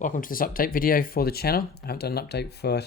Welcome to this update video for the channel. I haven't done an update for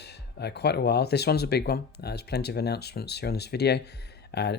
quite a while. This one's a big one. There's plenty of announcements here on this video.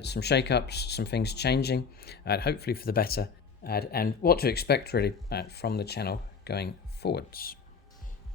Some shake-ups, some things changing, hopefully for the better, and what to expect really from the channel going forwards.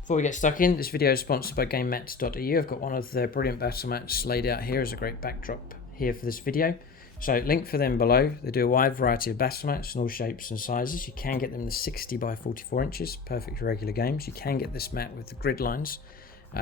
Before we get stuck in, this video is sponsored by GameMat.eu. I've got one of the brilliant battle mats laid out here as a great backdrop here for this video. So link for them below. They do a wide variety of battle mats in all shapes and sizes. You can get them in the 60 by 44 inches, perfect for regular games. You can get this mat with the grid lines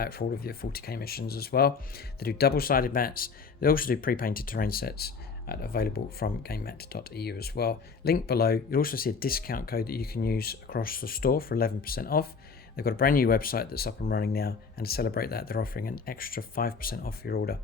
for all of your 40k missions as well. They do double-sided mats. They also do pre-painted terrain sets available from GameMat.eu as well. Link below. You'll also see a discount code that you can use across the store for 11% off. They've got a brand new website that's up and running now, and to celebrate that, they're offering an extra 5% off your order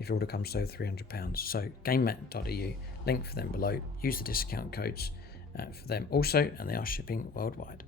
if your order comes to over £300. So GameMat.eu, link for them below. Use the discount codes for them also, and they are shipping worldwide.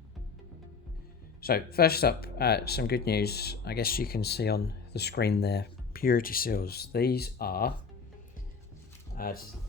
So first up, some good news. I guess you can see on the screen there, purity seals. These are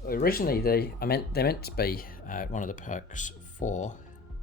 originally they meant to be one of the perks for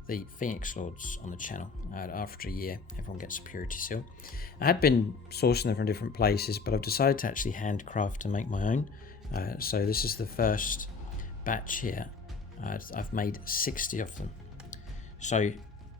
the Phoenix Lords on the channel. After a year, everyone gets a purity seal. I had been sourcing them from different places, but I've decided to actually handcraft and make my own. So this is the first batch here. I've made 60 of them. So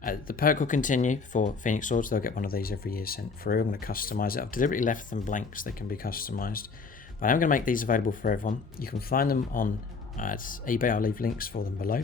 the perk will continue for Phoenix Lords. They'll get one of these every year sent through. I'm going to customize it. I've deliberately left them blank so they can be customized. But I'm going to make these available for everyone. You can find them on eBay. I'll leave links for them below.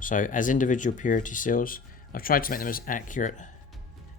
So as individual purity seals, I've tried to make them as accurate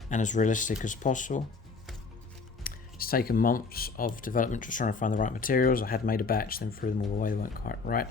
and as realistic as possible. It's taken months of development just trying to find the right materials. I had made a batch, then threw them all away. They weren't quite right,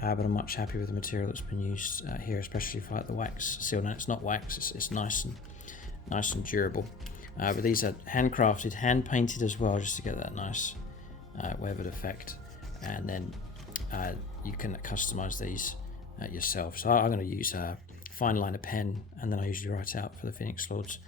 but I'm much happy with the material that's been used here, especially for like the wax seal. Now it's not wax; it's nice and durable. But these are handcrafted, hand painted as well, just to get that nice weathered effect. And then you can customize these yourself. So I'm going to use a fine liner pen, and then I usually write out for the Phoenix Lords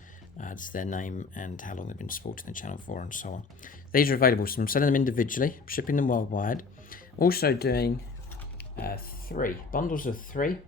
it's their name and how long they've been supporting the channel for, and so on. These are available, so I'm selling them individually, shipping them worldwide. Also doing 3 bundles of 3.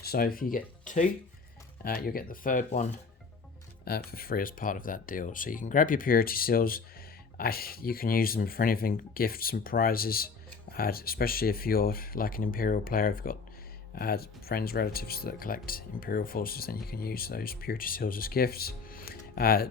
So if you get 2, you'll get the third one for free as part of that deal. So you can grab your purity seals. You can use them for anything, gifts and prizes, especially if you're like an Imperial player. If you've got friends, relatives that collect Imperial forces, then you can use those purity seals as gifts.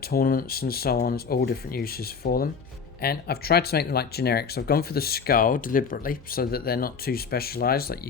Tournaments and so on, all different uses for them. And I've tried to make them like generic, so I've gone for the skull deliberately so that they're not too specialized. Like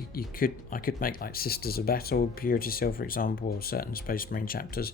I could make like Sisters of Battle purity seal, for example, or certain Space Marine chapters,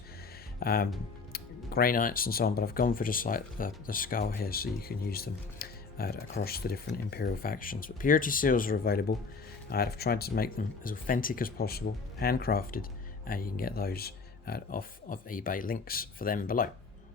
Grey Knights and so on, but I've gone for just like the skull here, so you can use them across the different Imperial factions. But purity seals are available. I've tried to make them as authentic as possible, handcrafted, and you can get those off of eBay. Links for them below.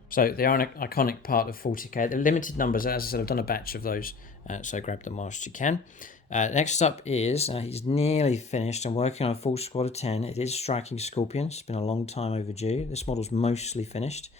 So they are an iconic part of 40k. They're limited numbers. As I said, I've done a batch of those, so grab them whilst you can. Next up is, he's nearly finished. I'm working on a full squad of 10. It is Striking Scorpions. It's been a long time overdue. This model's mostly finished.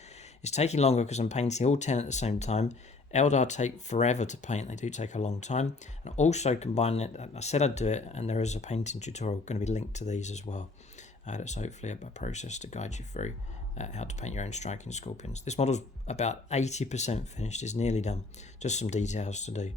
It's taking longer because I'm painting all 10 at the same time. Eldar take forever to paint. They do take a long time. And also combining it, I said I'd do it, and there is a painting tutorial going to be linked to these as well. That's hopefully a process to guide you through how to paint your own Striking Scorpions. This model's about 80% finished. It's nearly done. Just some details to do.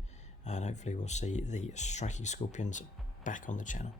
And hopefully we'll see the Striking Scorpions back on the channel.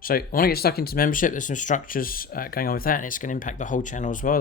So I want to get stuck into membership. There's some structures going on with that, and it's going to impact the whole channel as well,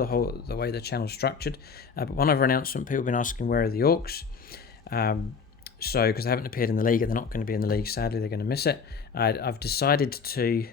the way the channel's structured. But one other announcement, people have been asking where are the Orks. So because they haven't appeared in the league, and they're not going to be in the league, sadly, they're going to miss it. I've decided to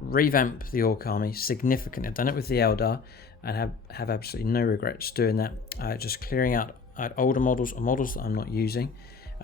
revamp the Ork army significantly. I've done it with the Eldar and have absolutely no regrets doing that. Just clearing out older models or models that I'm not using.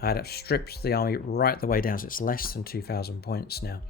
I've stripped the army right the way down, so it's less than 2,000 points now.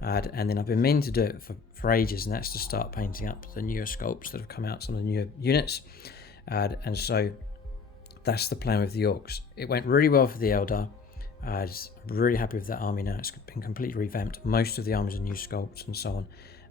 And then I've been meaning to do it for ages, and that's to start painting up the newer sculpts that have come out, some of the newer units. And so that's the plan with the Orks. It went really well for the Eldar. I'm really happy with that army now. It's been completely revamped. Most of the armies are new sculpts and so on,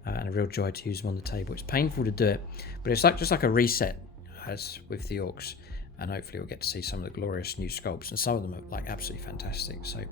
and a real joy to use them on the table. It's painful to do it, but it's just like a reset as with the Orks. And hopefully we'll get to see some of the glorious new sculpts, and some of them are like absolutely fantastic. So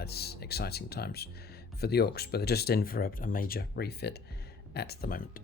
it's exciting times for the Orks, but they're just in for a major refit at the moment.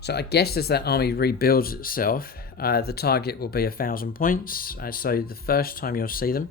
So I guess as that army rebuilds itself, the target will be 1,000 points. So the first time you'll see them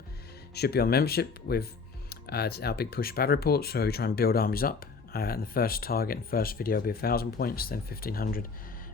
should be on membership with our big push battle reports, where we try and build armies up. And the first target and first video will be 1,000 points, then 1,500,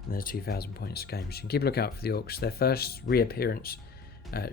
and then 2,000 points a game. So you can keep a lookout for the Orks. Their first reappearance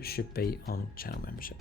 should be on channel membership.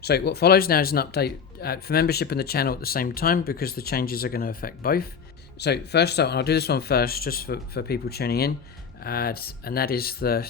So what follows now is an update for membership in the channel at the same time, because the changes are going to affect both. So first up, and I'll do this one first just for people tuning in, and that is the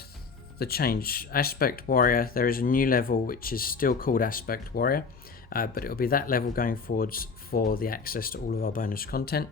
change. Aspect Warrior, there is a new level which is still called Aspect Warrior, but it will be that level going forwards for the access to all of our bonus content.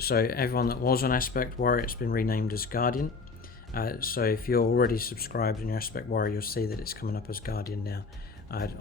So everyone that was on Aspect Warrior, it's been renamed as Guardian. So if you're already subscribed in your Aspect Warrior, you'll see that it's coming up as Guardian now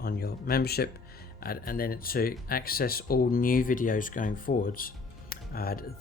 on your membership. And then to access all new videos going forwards,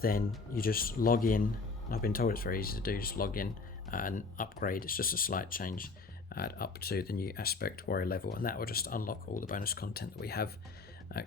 then you just log in. I've been told it's very easy to do. Just log in and upgrade. It's just a slight change up to the new Aspect Warrior level, and that will just unlock all the bonus content that we have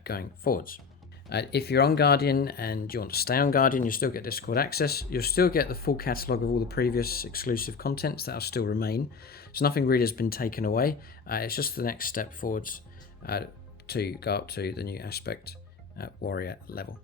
going forwards. If you're on Guardian and you want to stay on Guardian, you still get Discord access. You'll still get the full catalogue of all the previous exclusive contents that will still remain. So nothing really has been taken away. It's just the next step forwards to go up to the new Aspect Warrior level.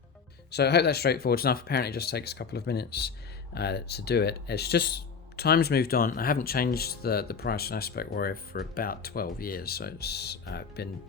So I hope that's straightforward enough. Apparently it just takes a couple of minutes to do it. It's just time's moved on. I haven't changed the price on Aspect Warrior for about 12 years. So it's been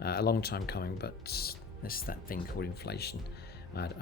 a long time coming, but there's that thing called inflation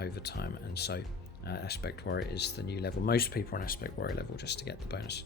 over time. And so Aspect Warrior is the new level. Most people are on Aspect Warrior level just to get the bonus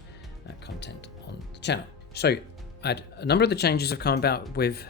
content on the channel. So a number of the changes have come about with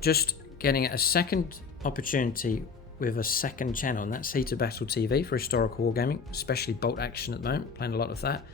just getting a second opportunity with a second channel, and that's Heat of Battle TV for historical wargaming, especially bolt action at the moment. Playing a lot of that.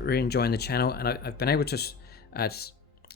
Really enjoying the channel, and I've been able to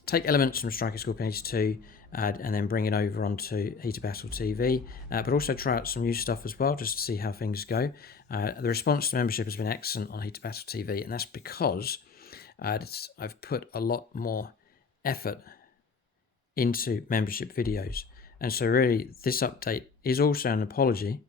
take elements from Striker Scorpion 82 and then bring it over onto Heat of Battle TV, but also try out some new stuff as well, just to see how things go. The response to membership has been excellent on Heat of Battle TV, and that's because I've put a lot more effort into membership videos. And so really this update is also an apology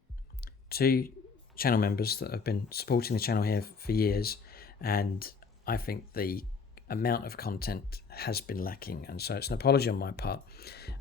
to channel members that have been supporting the channel here for years, and I think the amount of content has been lacking, and so it's an apology on my part.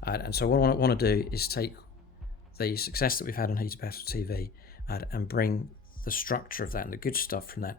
And so what I want to do is take the success that we've had on Heat of Battle TV and bring the structure of that and the good stuff from that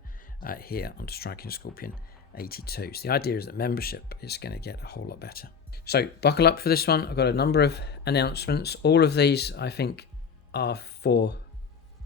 here onto Striking Scorpion 82. So the idea is that membership is going to get a whole lot better. So buckle up for this one. I've got a number of announcements. All of these I think are for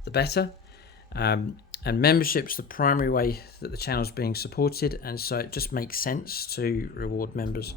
the better. And membership's the primary way that the channel is being supported, and so it just makes sense to reward members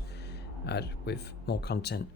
with more content,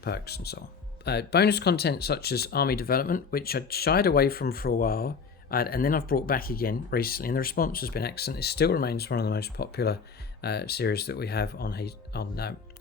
perks and so on. Bonus content such as army development, which I shied away from for a while, and then I've brought back again recently, and the response has been excellent. It still remains one of the most popular series that we have on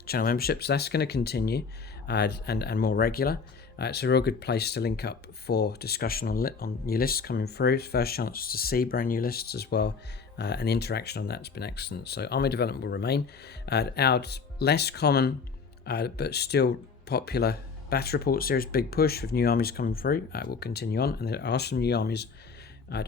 channel membership, so that's going to continue and more regular. It's a real good place to link up for discussion on new lists coming through. First chance to see brand new lists as well, and the interaction on that's been excellent. So army development will remain. Our less common but still popular battle report series, Big Push, with new armies coming through, will continue on, and there are some new armies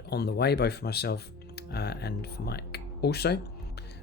on the way, both for myself and for Mike. Also,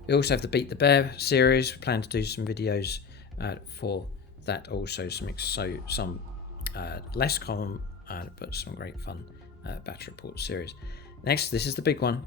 we also have the Beat the Bear series. We plan to do some videos for that also. Some less common but some great fun battle report series. Next, this is the big one,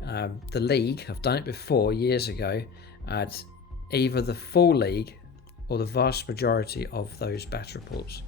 the League. I've done it before years ago. Either the full League or the vast majority of those battle reports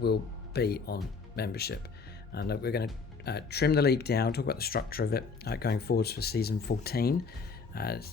will be on membership, and we're going to trim the League down, talk about the structure of it going forwards for season 14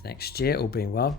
next year, all being well.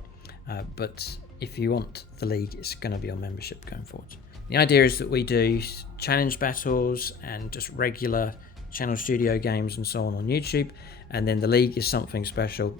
But if you want the League, it's going to be on membership going forward. The idea is that we do challenge battles and just regular channel studio games and so on YouTube, and then the League is something special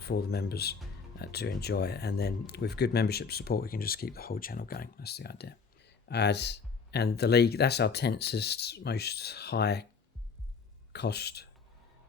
for the members to enjoy, and then with good membership support we can just keep the whole channel going. That's the idea. And the League, that's our tensest, most high cost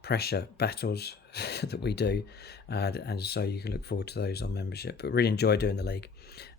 pressure battles that we do, and so you can look forward to those on membership. But really enjoy doing the league.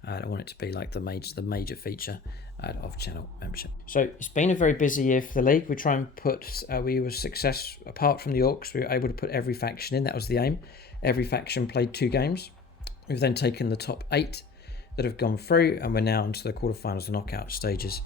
I want it to be like the major feature of channel membership. So it's been a very busy year for the league. We try and put we were success apart from the Orks. We were able to put every faction in. That was the aim. Every faction played 2 games. We've then taken the top 8 that have gone through, and we're now onto the quarterfinals, the knockout stages.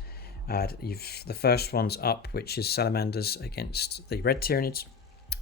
The first one's up, which is Salamanders against the Red Tyranids,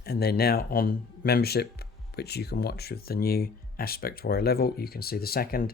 and they're now on membership, which you can watch with the new Aspect Warrior level. You can see the second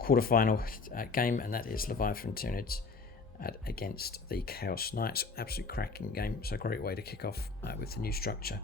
quarterfinal game, and that is Leviathan Tyranids against the Chaos Knights. Absolute cracking game. So a great way to kick off with the new structure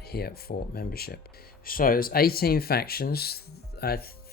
here for membership. So there's 18 factions.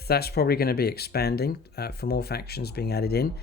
That's probably going to be expanding for more factions being added in,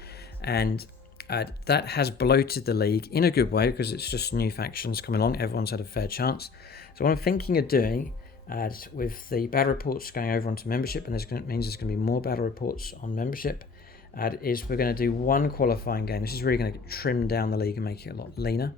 and that has bloated the league in a good way because it's just new factions coming along. Everyone's had a fair chance. So what I'm thinking of doing with the battle reports going over onto membership, and it means there's going to be more battle reports on membership, is we're going to do one qualifying game. This is really going to trim down the league and make it a lot leaner.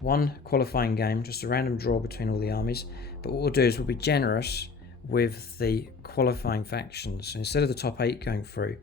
One qualifying game, just a random draw between all the armies. But what we'll do is we'll be generous with the qualifying factions. So instead of the top 8 going through,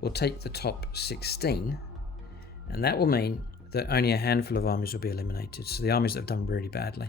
we'll take the top 16, and that will mean that only a handful of armies will be eliminated. So the armies that have done really badly,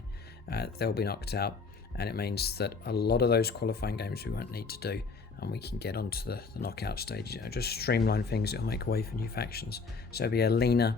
they'll be knocked out, and it means that a lot of those qualifying games we won't need to do, and we can get onto the knockout stage. Just streamline things. It'll make way for new factions. So it'll be a leaner,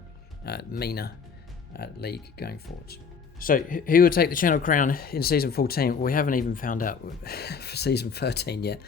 meaner league going forwards. So who will take the channel crown in season 14? Well, we haven't even found out for season 13 yet,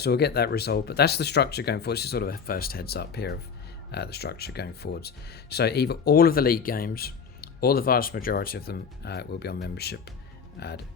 so we'll get that resolved. But that's the structure going forward. This is sort of a first heads up here of the structure going forwards. So either all of the league games or the vast majority of them will be on membership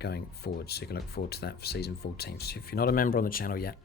going forward. So you can look forward to that for season 14. So if you're not a member on the channel yet,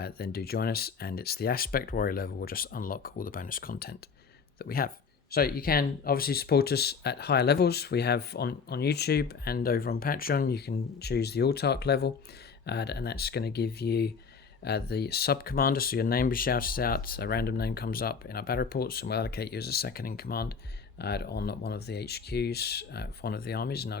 then do join us. And it's the Aspect Warrior level. We'll just unlock all the bonus content that we have. So you can obviously support us at higher levels. We have on YouTube and over on Patreon, you can choose the Autarch level, and that's going to give you the sub-commander, so your name will be shouted out, a random name comes up in our battle reports, and we'll allocate you as a second in command on one of the HQs for one of the armies in our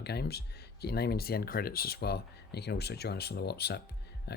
games. Get your name into the end credits as well, and you can also join us on the WhatsApp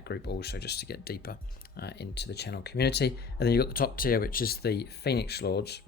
group also, just to get deeper into the channel community. And then you've got the top tier, which is the Phoenix Lords.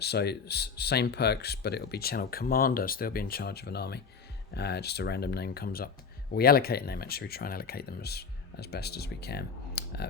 So same perks, but it'll be channel commander, so they'll be in charge of an army. Just a random name comes up. We allocate a name, actually. We try and allocate them as best as we can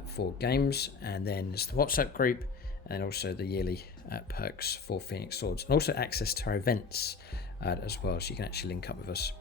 for games. And then there's the WhatsApp group, and then also the yearly perks for Phoenix Swords, and also access to our events as well, so you can actually link up with us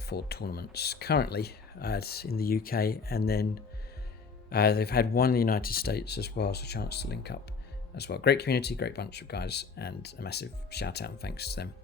for tournaments currently in the UK, and then they've had one in the United States as well, so a chance to link up as well. Great community, great bunch of guys, and a massive shout out and thanks to them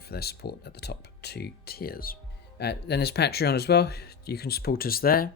for their support at the top 2 tiers. Then there's Patreon as well. You can support us there.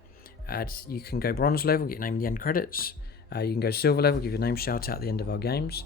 You can go bronze level, get your name in the end credits. You can go silver level, give your name shout out at the end of our games,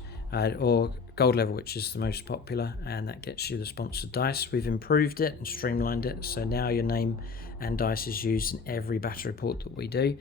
or gold level, which is the most popular, and that gets you the sponsored dice. We've improved it and streamlined it, so now your name and dice is used in every battle report that we do.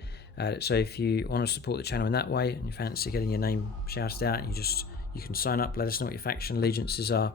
So if you want to support the channel in that way and you fancy getting your name shouted out, you can sign up, let us know what your faction allegiances are,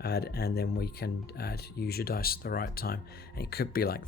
and then we can use your dice at the right time. And it could be like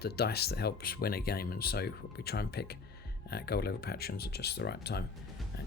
the dice that helps win a game, and so we try and pick gold level patrons at just the right time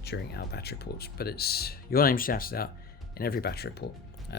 during our battle reports. But it's your name shouted out in every battle report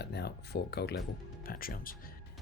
now for gold level Patreons.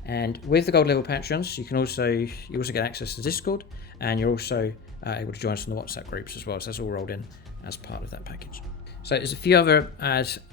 And with the gold level Patreons, you also get access to Discord, and you're also able to join us on the WhatsApp groups as well. So that's all rolled in as part of that package. So there's a few other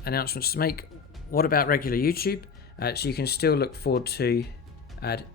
announcements to make. What about regular YouTube? So you can still look forward to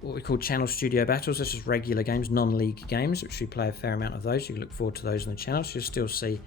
what we call channel studio battles. This is regular games, non-league games, which we play a fair amount of those. You can look forward to those on the channel, so you'll still see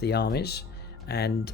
the armies. And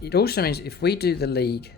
it also means if we do the league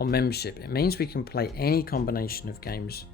on membership, it means we can play any combination of games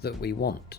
that we want.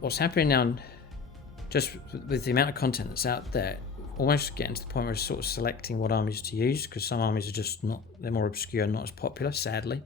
What's happening now, just with the amount of content that's out there, almost getting to the point where we're sort of selecting what armies to use, because some armies are just they're more obscure and not as popular, sadly.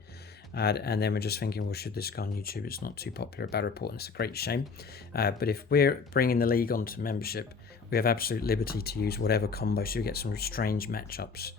And then we're just thinking, well, should this go on YouTube? It's not too popular, a battle report, and it's a great shame. But if we're bringing the league onto membership, we have absolute liberty to use whatever combo, so we get some strange matchups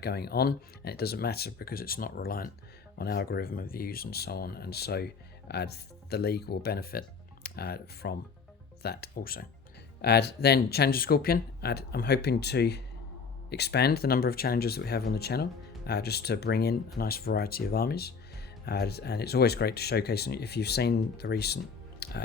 going on, and it doesn't matter because it's not reliant on algorithm and views and so on, and so the league will benefit from that also. Then Challenger Scorpion, I'm hoping to expand the number of challenges that we have on the channel, just to bring in a nice variety of armies, and it's always great to showcase. And if you've seen the recent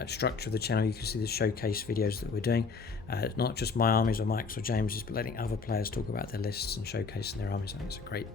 structure of the channel, you can see the showcase videos that we're doing, not just my armies or Mike's or James's, but letting other players talk about their lists and showcasing their armies. I think it's a great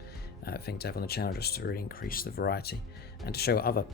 thing to have on the channel, just to really increase the variety and to show what other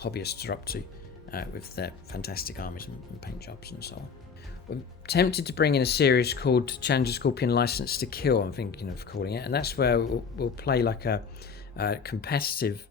hobbyists are up to with their fantastic armies and paint jobs and so on. I'm tempted to bring in a series called Challenger Scorpion License to Kill, I'm thinking of calling it, and that's where we'll play like a competitive,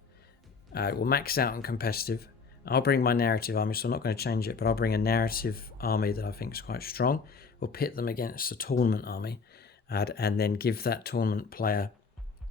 we'll max out on competitive. I'll bring my narrative army, so I'm not going to change it, but I'll bring a narrative army that I think is quite strong. We'll pit them against a tournament army, and then give that tournament player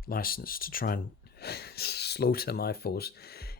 license to try and slaughter my force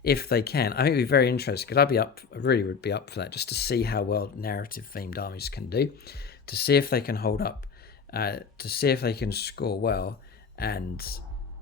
if they can. I think it'd be very interesting, because I really would be up for that, just to see how well narrative themed armies can do, to see if they can hold up, to see if they can score well, and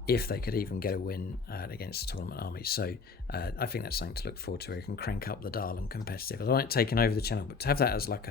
if they could even get a win against a tournament army. So I think that's something to look forward to, where you can crank up the dial and competitive. I don't want it taking over the channel, but to have that as like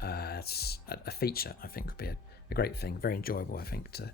a feature, I think would be a great thing. Very enjoyable, I think, to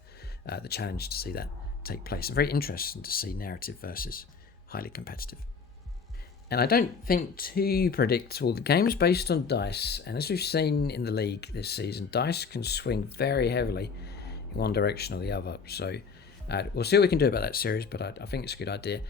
the challenge to see that take place. Very interesting to see narrative versus highly competitive. And I don't think too predictable. The game is based on dice, and as we've seen in the league this season, dice can swing very heavily in one direction or the other. So we'll see what we can do about that series, but I think it's a good idea.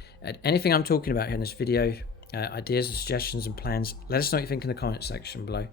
Anything I'm talking about here in this video, ideas and suggestions and plans, let us know what you think in the comments section below,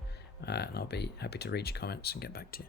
and I'll be happy to read your comments and get back to you.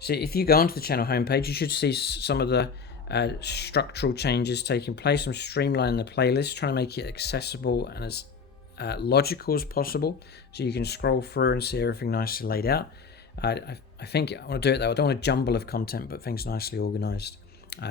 So if you go onto the channel homepage, you should see some of the structural changes taking place. I'm streamlining the playlist, trying to make it accessible and as logical as possible, so you can scroll through and see everything nicely laid out. I think I want to do it though. I don't want a jumble of content, but things nicely organized.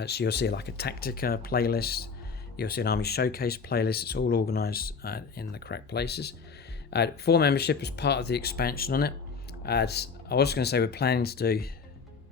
So you'll see like a Tactica playlist, you'll see an Army Showcase playlist. It's all organized in the correct places. For membership, as part of the expansion on it, I was going to say we're planning to do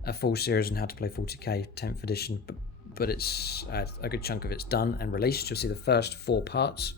a full series on how to play 40k 10th edition, but it's a good chunk of it's done and released. You'll see the first 4 parts,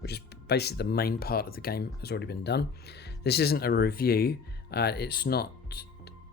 which is basically the main part of the game, has already been done. This isn't a review, it's not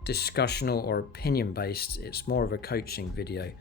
discussional or opinion based, it's more of a coaching video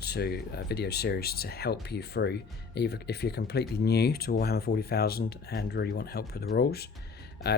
to a video series to help you through, either if you're completely new to Warhammer 40,000 and really want help with the rules,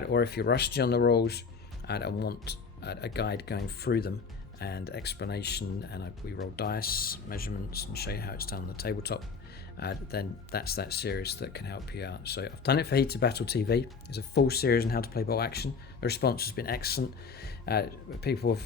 or if you're rusty on the rules and want a guide going through them and explanation, and we roll dice, measurements, and show you how it's done on the tabletop, then that's that series that can help you out. So I've done it for Heat to Battle TV. It's a full series on how to play bolt action. The response has been excellent. People have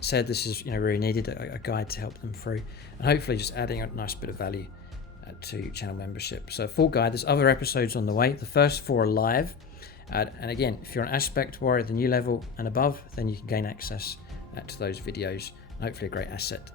said this is really needed, a guide to help them through, and hopefully just adding a nice bit of value to channel membership. So full guide, there's other episodes on the way. The first 4 are live, and again, if you're an aspect warrior at the new level and above, then you can gain access to those videos, and hopefully a great asset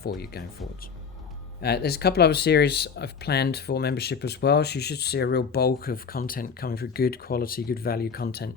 for you going forwards. There's a couple other series I've planned for membership as well, so you should see a real bulk of content coming through, good quality, good value content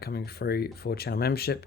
coming through for channel membership.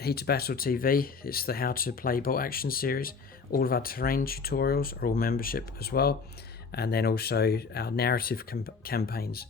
Heat to Battle TV, it's the how to play bolt action series. All of our terrain tutorials are all membership as well, and then also our narrative campaigns,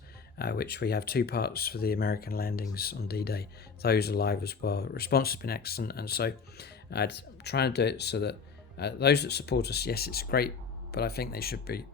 which we have 2 parts for the American landings on D-Day. Those are live as well. Response has been excellent, and so I'm trying to do it so that those that support us, yes, it's great, but I think they should be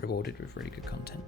rewarded with really good content.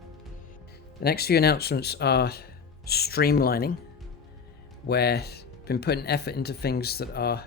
The next few announcements are streamlining, where I've been putting effort into things that are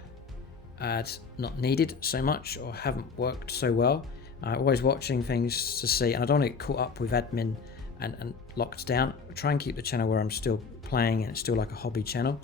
not needed so much or haven't worked so well. Always watching things to see, and I don't want to get caught up with admin and locked down. I try and keep the channel where I'm still playing and it's still like a hobby channel.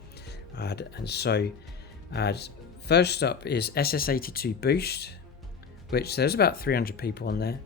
And so first up is SS82 Boost, which there's about 300 people on there.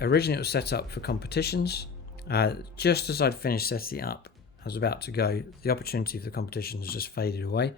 Originally it was set up for competitions. Just as I'd finished setting it up, I was about to go, the opportunity for the competitions just faded away.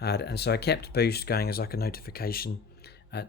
And so I kept Boost going as like a notification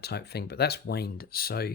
type thing, but that's waned. So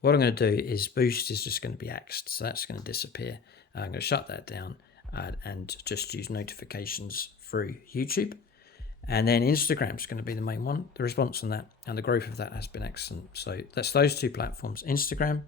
what I'm going to do is Boost is just going to be axed, so that's going to disappear. I'm going to shut that down and just use notifications through YouTube. And then Instagram's going to be the main one. The response on that and the growth of that has been excellent. So that's those two platforms, Instagram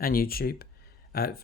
and YouTube.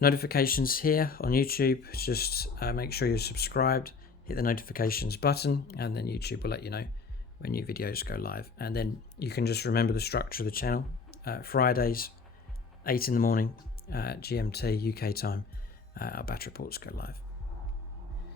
Notifications here on YouTube, just make sure you're subscribed, hit the notifications button, and then YouTube will let you know when new videos go live. And then you can just remember the structure of the channel. Fridays, 8 in the morning, GMT, UK time, our batch reports go live.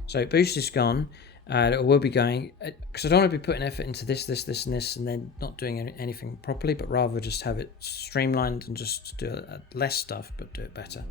So Boost is gone. It will be going, because I don't want to be putting effort into this, and this, and then not doing anything properly, but rather just have it streamlined and just do less stuff, but do it better,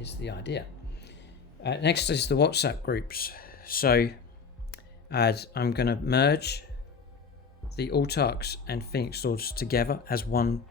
is the idea. Next is the WhatsApp groups. So I'm going to merge the Orks and Phoenix Lords together as one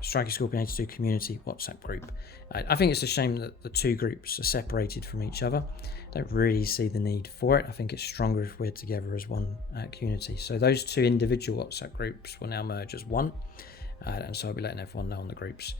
Striker Scorpion 82 community WhatsApp group. I think it's a shame that the two groups are separated from each other. Don't really see the need for it. I think it's stronger if we're together as one community. So those two individual WhatsApp groups will now merge as one, and so I'll be letting everyone know on the groups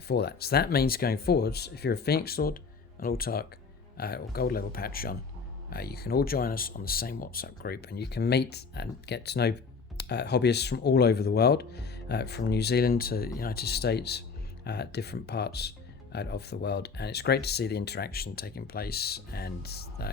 for that. So that means going forwards, if you're a Phoenix Lord, an Ork, or gold level Patreon, you can all join us on the same WhatsApp group, and you can meet and get to know hobbyists from all over the world, from New Zealand to the United States, different parts of the world. And it's great to see the interaction taking place, and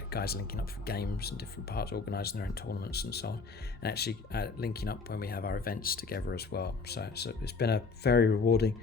guys linking up for games in different parts, organising their own tournaments and so on, and actually linking up when we have our events together as well. So it's been a very rewarding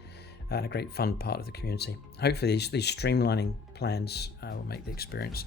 and a great fun part of the community. Hopefully these streamlining plans will make the experience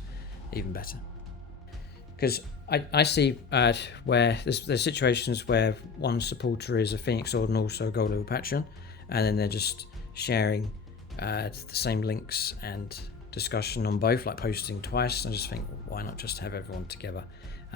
even better. Because I see where there's situations where one supporter is a Phoenix Lord and also a gold level Patreon, and then they're just sharing the same links and discussion on both, like posting twice. I just think, why not just have everyone together?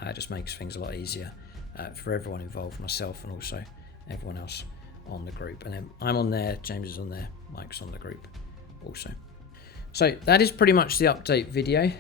It just makes things a lot easier for everyone involved, myself and also everyone else on the group. And then I'm on there, James is on there, Mike's on the group also. So that is pretty much the update video.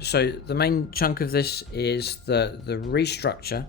So the main chunk of this is the restructure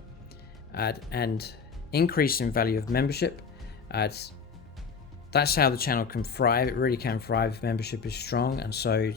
and increase in value of membership. That's how the channel can thrive. It really can thrive if membership is strong, and so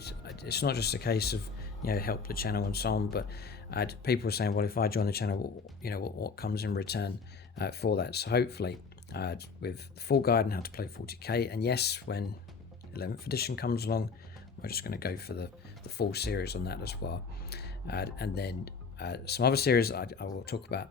it's not just a case of help the channel and so on, but people are saying, well, if I join the channel, what comes in return for that? So hopefully with the full guide on how to play 40k, and yes, when 11th edition comes along, we're just going to go for the full series on that as well, and then some other series I will talk about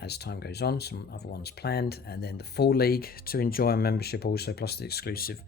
as time goes on, some other ones planned, and then the full league to enjoy on membership also, plus the exclusive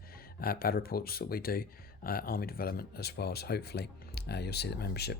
bad reports that we do, army development as well. So hopefully you'll see that membership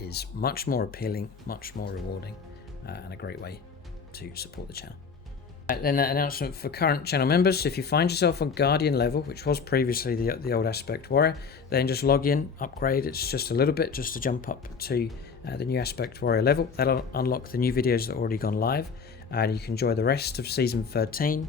is much more appealing, much more rewarding, and a great way to support the channel. Then that announcement for current channel members: if you find yourself on Guardian level, which was previously the old Aspect Warrior, then just log in, upgrade. It's just a little bit just to jump up to the new Aspect Warrior level. That'll unlock the new videos that are already gone live, and you can enjoy the rest of season 13.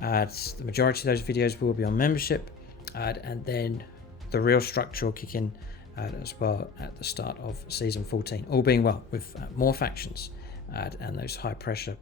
The majority of those videos will be on membership, and then the real structure will kick in as well at the start of season 14, all being well, with more factions and those high pressure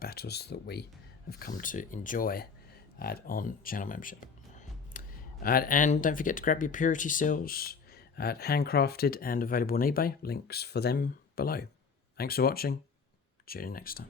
battles that we have come to enjoy on channel membership. And don't forget to grab your purity seals, handcrafted and available on eBay. Links for them below. Thanks for watching. Tune in next time.